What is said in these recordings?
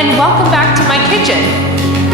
and welcome back to my kitchen.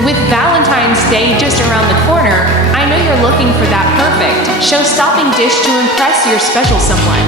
With Valentine's Day just around the corner, I know you're looking for that perfect, show-stopping dish to impress your special someone.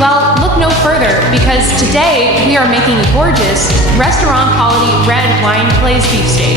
Well, look no further, because today we are making a gorgeous, restaurant-quality red wine glazed beefsteak.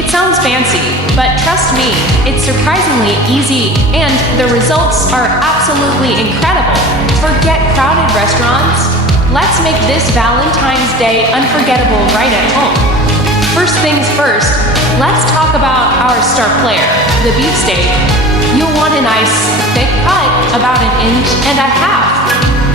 It sounds fancy, but trust me, it's surprisingly easy, and the results are absolutely incredible. Forget crowded restaurants. Let's make this Valentine's Day unforgettable right at home. First things first, let's talk about our star player, the beefsteak. You'll want a nice, thick cut, about 1.5 inches.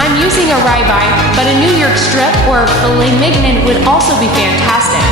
I'm using a ribeye, but a New York strip or filet mignon would also be fantastic.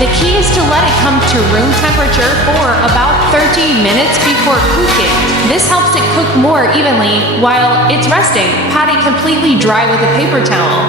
The key is to let it come to room temperature for about 30 minutes before cooking. This helps it cook more evenly while it's resting. Pat it completely dry with a paper towel.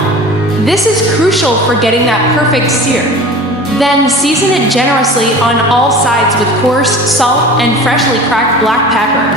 This is crucial for getting that perfect sear. Then season it generously on all sides with coarse salt and freshly cracked black pepper.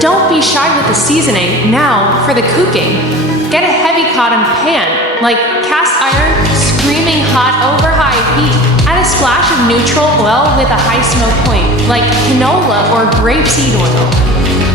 Don't be shy with the seasoning. Now for the cooking. Get a heavy cotton pan, like cast iron, screaming hot over high heat. Add a splash of neutral oil with a high smoke point, like canola or grapeseed oil.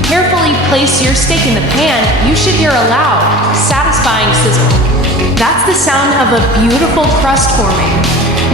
Carefully place your steak in the pan. You should hear a loud, satisfying sizzle. That's the sound of a beautiful crust forming.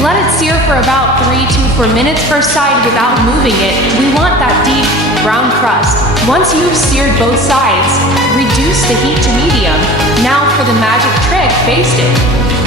Let it sear for about 3 to 4 minutes per side without moving it. We want that deep, brown crust. Once you've seared both sides, reduce the heat to medium. Now for the magic trick, baste it.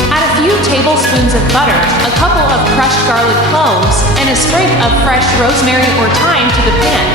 Add a few tablespoons of butter, a couple of crushed garlic cloves, and a sprig of fresh rosemary or thyme to the pan.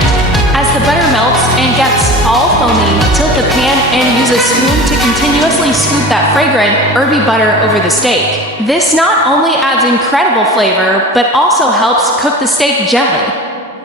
As the butter melts and gets all foamy, tilt the pan and use a spoon to continuously scoop that fragrant, herby butter over the steak. This not only adds incredible flavor, but also helps cook the steak gently.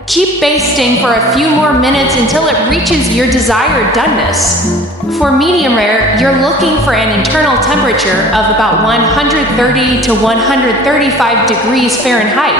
Keep basting for a few more minutes until it reaches your desired doneness. For medium rare, you're looking for an internal temperature of about 130 to 135 degrees Fahrenheit.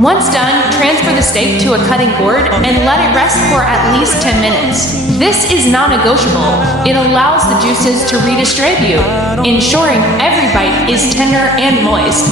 Once done, transfer the steak to a cutting board and let it rest for at least 10 minutes. This is non-negotiable. It allows the juices to redistribute, ensuring every bite is tender and moist.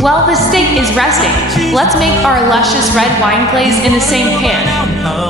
While the steak is resting, let's make our luscious red wine glaze in the same pan.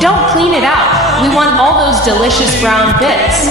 Don't clean it out. We want all those delicious brown bits.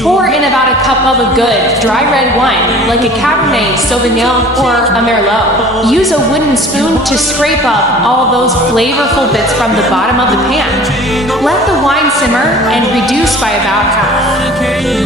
Pour in about a cup of a good, dry red wine, like a Cabernet Sauvignon or a Merlot. Use a wooden spoon to scrape up all those flavorful bits from the bottom of the pan. Let the wine simmer and reduce by about half.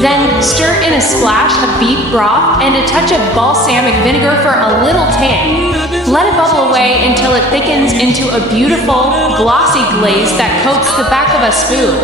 Then stir in a splash of beef broth and a touch of balsamic vinegar for a little tang. Let it bubble away until it thickens into a beautiful, glossy glaze that coats the back of a spoon.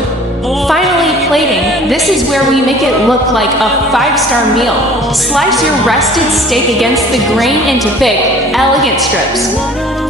Finally, plating. This is where we make it look like a 5-star meal. Slice your rested steak against the grain into thick, elegant strips.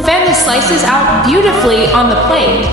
Fan the slices out beautifully on the plate.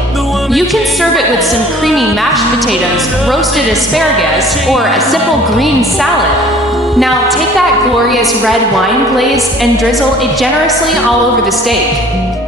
You can serve it with some creamy mashed potatoes, roasted asparagus, or a simple green salad. Now take that glorious red wine glaze and drizzle it generously all over the steak.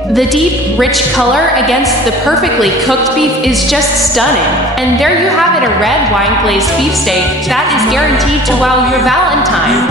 The deep, rich color against the perfectly cooked beef is just stunning. And there you have it, a red wine glazed beefsteak that is guaranteed to wow your Valentine.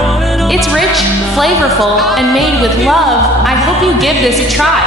It's rich, flavorful, and made with love. I hope you give this a try.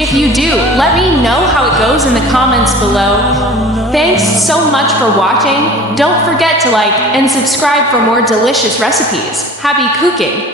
If you do, let me know how it goes in the comments below. Thanks so much for watching. Don't forget to like and subscribe for more delicious recipes. Happy cooking!